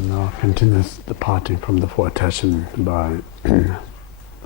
now continues the parting from the four attachments by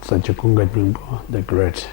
Sachen Kunga Nyingpo, the great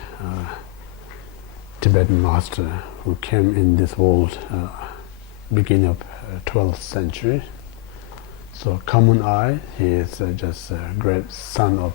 Tibetan master who came in this world beginning of 12th century. So common eye, he is just a great son of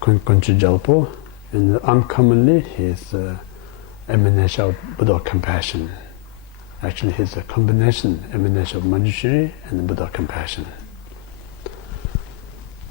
Kunga, and uncommonly he is emanation of Buddha compassion. Actually, he's a combination emanation of Manjushri and Buddha compassion.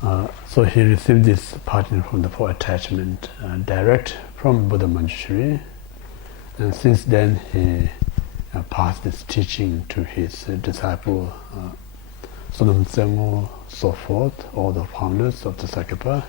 So he received this parting from the four attachment direct from Buddha Manjushri, and since then he passed this teaching to his disciple Sonam Tsenmo, so forth, all the founders of the Sakapa.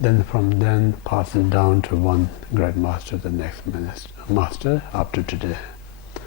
Then from then passing down to one great master, the next master up to today.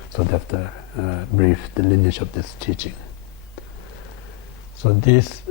So that's the the lineage of this teaching. So these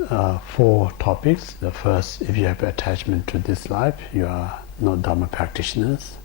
four topics. The first, if you have attachment to this life, you are not Dharma practitioners.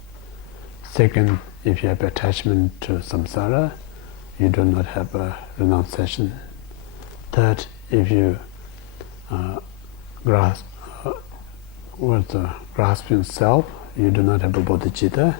Second, if you have attachment to samsara, you do not have a renunciation. Third, if you grasping self, you do not have a bodhicitta.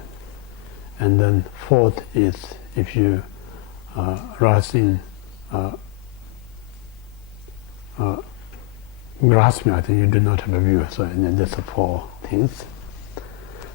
And then fourth is, if you grasping, I think you do not have a view. So and then there's the four things.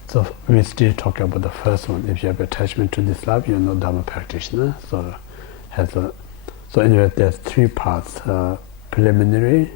So we still talk about the first one. If you have attachment to this life, you're not Dharma practitioner. So anyway, there's three parts: preliminary,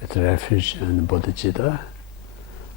it's refuge and bodhicitta.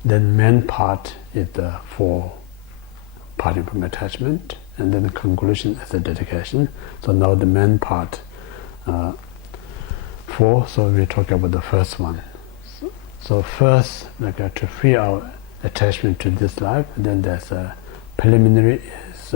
Then main part is the four parting from attachment, and then the conclusion is the dedication. So now the main part, four. So we talk about the first one. So first, to free our attachment to this life. Then there's a preliminary is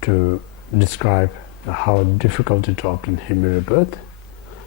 to describe how difficult to obtain human rebirth.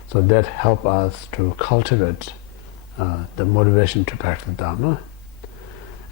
So that help us to cultivate the motivation to practice Dharma.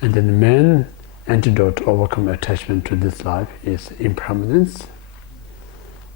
And then the main antidote to overcome attachment to this life is impermanence.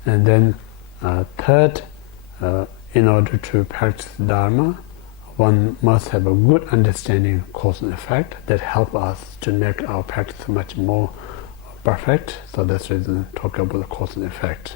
And then third, in order to practice Dharma, one must have a good understanding of cause and effect that help us to make our practice much more perfect. So that's the reason I talk about the cause and effect.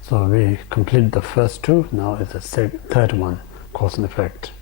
So we complete the first two. Now is the third one, cause and effect.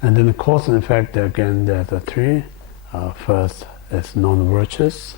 And then the cause and effect, again, there are three. First is non-virtuous,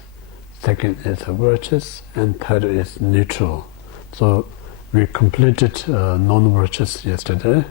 second is virtuous, and third is neutral. So we completed non-virtuous yesterday.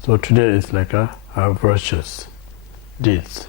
So today is like a virtuous deeds.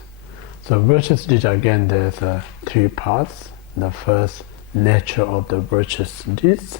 So virtuous deeds, again, there's three parts. The first, nature of the virtuous deeds.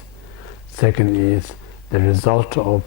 Second is the result of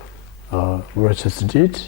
virtuous deed.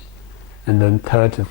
And then third is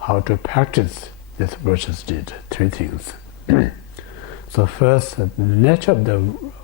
how to practice this virtuous deed. Three things. So first, the nature of the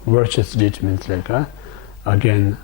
virtuous deed means again,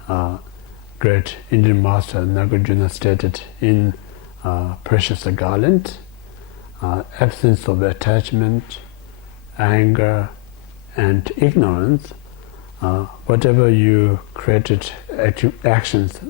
great Indian master Nagarjuna stated in Precious Garland, absence of attachment, anger, and ignorance. Whatever you created actions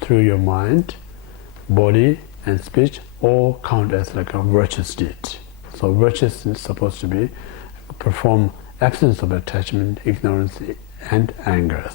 through your mind, body, and speech, all count as a virtuous deed. So virtuous is supposed to be perform absence of attachment, ignorance, and anger.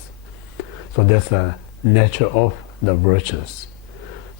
So that's a nature of the virtues.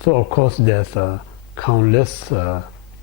So of course there's countless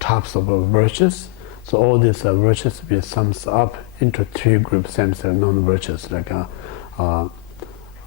types of virtues. So all these virtues we sums up into three groups, same as non-virtues,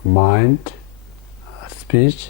mind, speech,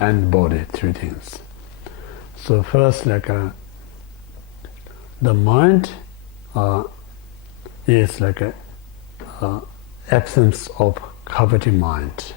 and body, three things. So first, the mind is absence of coveting mind.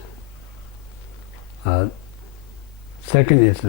Second is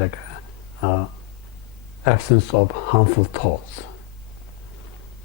absence of harmful thoughts.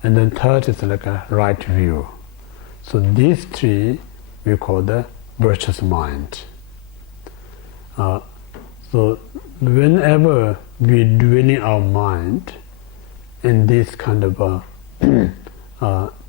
And then third is right view. So these three we call the virtuous mind. So whenever we dwell in our mind in this kind of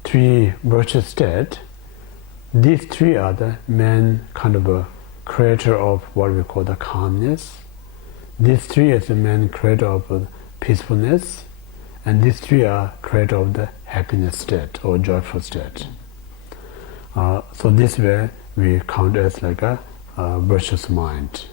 three virtuous state, these three are the main kind of creator of what we call the calmness. These three is the main creator of peacefulness, and these three are creator of the happiness state or joyful state. So this way we count as like a virtuous mind.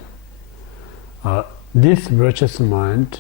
This virtuous mind,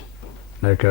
like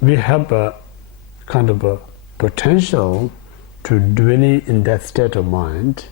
we have a kind of a potential to dwelling in that state of mind,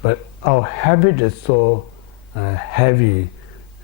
but our habit is so heavy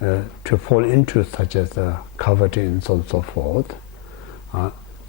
to fall into, such as coveting and so on and so forth.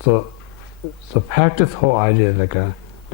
So practice whole idea like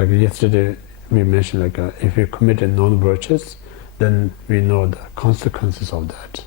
yesterday we mentioned, like if you commit a non-virtuous, then we know the consequences of that.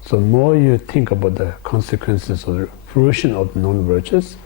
So more you think about the consequences or the fruition of non-virtuous,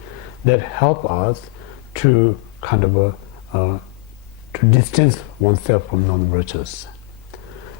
that help us to kind of to distance oneself from non-virtuous.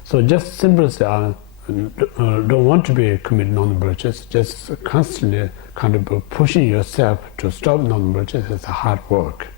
So just simply say, don't want to be commit non-virtuous, just constantly kind of pushing yourself to stop non-virtuous is hard work,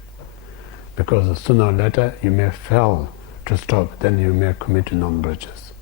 because sooner or later you may fail to stop, then you may commit non-virtuous.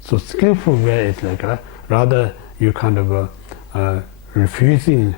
So skillful way is like rather you kind of refusing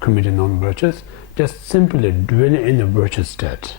committing non-virtuous, just simply dwelling in a virtuous state.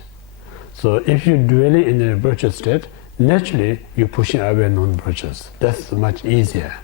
So if you dwelling in a virtuous state, naturally you're pushing away non-virtuous. That's much easier.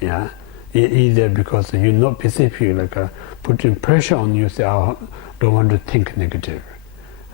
Yeah, easier because you're not basically like putting pressure on you. Say, I don't want to think negative.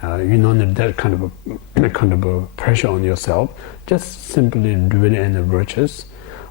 You don't need that kind of a pressure on yourself. Just simply dwelling in a virtuous.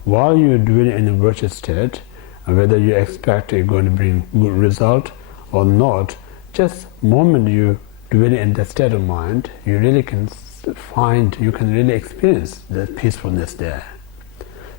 While you're dwelling in a virtuous state, whether you expect it's going to bring good result or not, just moment you dwell in that state of mind, you really can you can really experience the peacefulness there.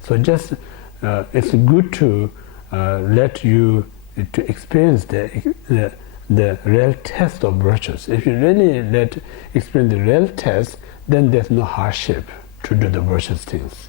So just it's good to let you to experience the real test of virtues. If you really experience the real test, then there's no hardship to do the virtuous things.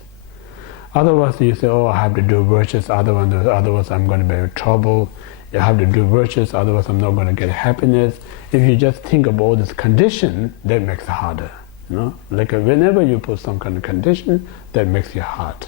Otherwise you say, oh, I have to do virtuous, otherwise I'm going to be in trouble. You have to do virtuous, otherwise I'm not going to get happiness. If you just think about all this condition, that makes it harder. You know? Like whenever you put some kind of condition, that makes it hard.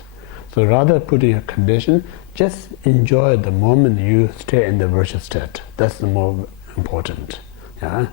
So rather putting a condition, just enjoy the moment you stay in the virtuous state. That's the more important. Yeah.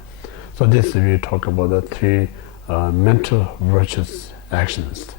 So this we talk about the three mental virtuous actions.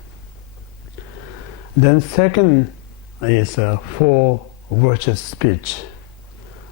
Then second is four virtuous speech.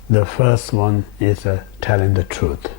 The first one is telling the truth.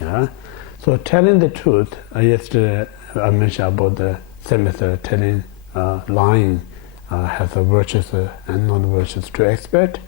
Yeah. So telling the truth, yesterday I mentioned about the same method, telling lying has a virtuous and non-virtuous to aspect.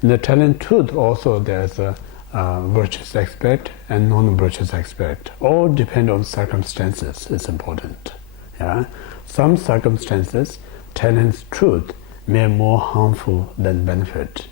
And the telling truth also there's a virtuous aspect and non-virtuous aspect. All depend on circumstances. It's important. Yeah. Some circumstances, telling truth may be more harmful than benefit.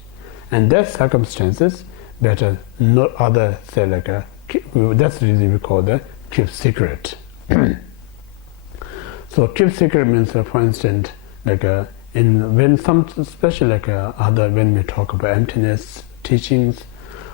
And that circumstances better not other say like that's the reason we call the keep secret. So keep secret means for instance like when some especially like when we talk about emptiness teachings,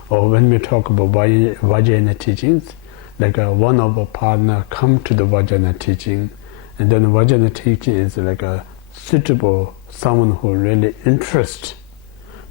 or when we talk about Vajrayana teachings, like one of our partner come to the Vajrayana teaching, and then the Vajrayana teaching is like a suitable someone who really interests,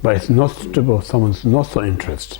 but it's not suitable someone's not so interested.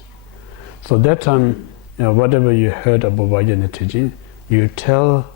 So that time, whatever you heard about Vajrayana teaching, you tell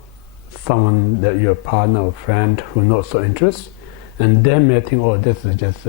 someone that your partner or friend who not so interested, and they may think, oh, this is just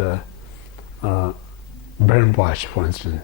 brainwash, for instance.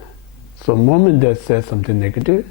So the moment they say something negative,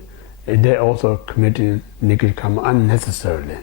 they also committing negative karma unnecessarily.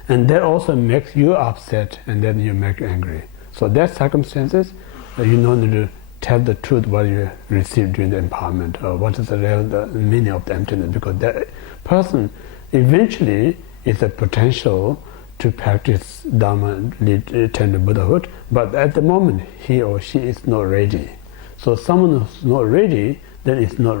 And that also makes you upset, and then you make angry. So that circumstances, you don't need to tell the truth what you received during the empowerment, or what is the real meaning of the emptiness, because that person eventually is a potential to practice Dharma, attain to Buddhahood, but at the moment he or she is not ready. So someone who's not ready, then it's not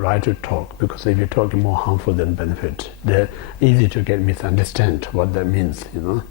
right to talk, because if you talk more harmful than benefit, they're easy to get misunderstand what that means, you know.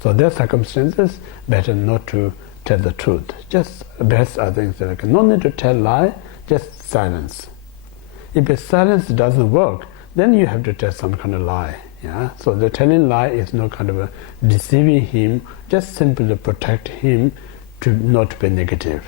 So their circumstances, better not to tell the truth. Just best I think like no need to tell lie, just silence. If the silence doesn't work, then you have to tell some kind of lie. Yeah, so the telling lie is not kind of a deceiving him, just simply to protect him to not be negative,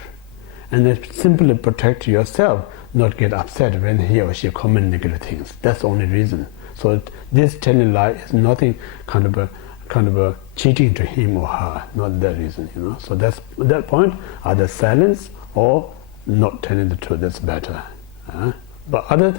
and then simply protect yourself, not get upset when he or she comment negative things. That's the only reason. So this telling lie is nothing kind of a cheating to him or her, not that reason, you know. So that's at that point, either silence or not telling the truth. That's better. But other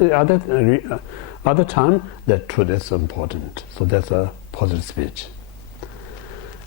time, the truth is important. So that's a positive speech.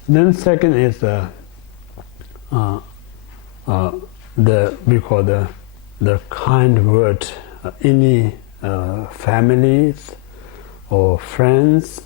Then second is we call the kind word. Any families or friends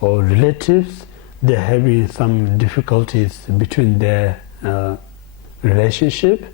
or relatives, they're having some difficulties between their relationship,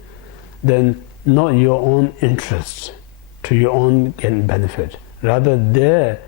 then not your own interest to your own can benefit, rather they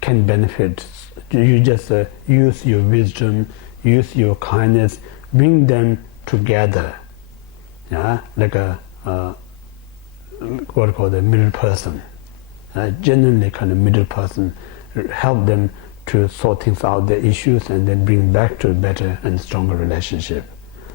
can benefit. You just use your wisdom, use your kindness, bring them together, like a what we call the middle person, genuinely kind of middle person, help them to sort things out, their issues, and then bring back to a better and stronger relationship.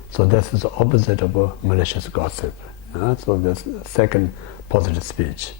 So that's the opposite of a malicious gossip. So that's the second positive speech.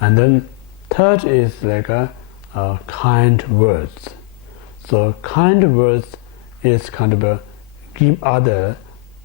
And then third is like kind words. So kind words is kind of a give other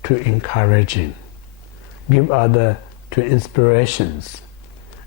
to encouraging, give other to inspirations,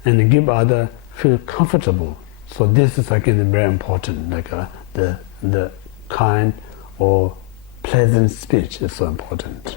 and give other feel comfortable. So this is again very important, like the kind or pleasant speech is so important.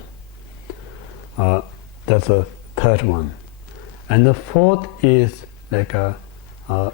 That's the third one. And the fourth is like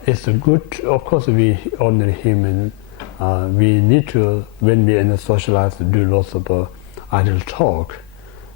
it's a good, of course we ordinary human, we need to, when we in the socialize, do lots of idle talk,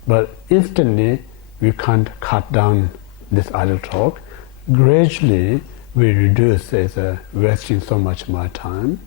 but instantly we can't cut down this idle talk. Gradually we reduce wasting so much my time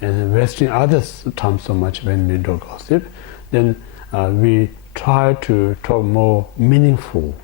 and wasting others' time so much when we do gossip. Then we try to talk more meaningful,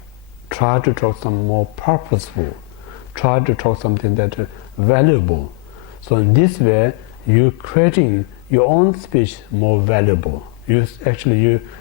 try to talk some more purposeful, try to talk something that is valuable. So in this way, you're creating your own speech more valuable. You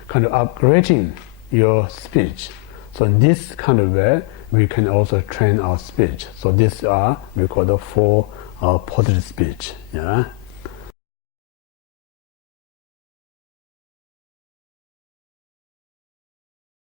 kind of upgrading your speech. So in this kind of way, we can also train our speech. So these are, we call the four positive speech.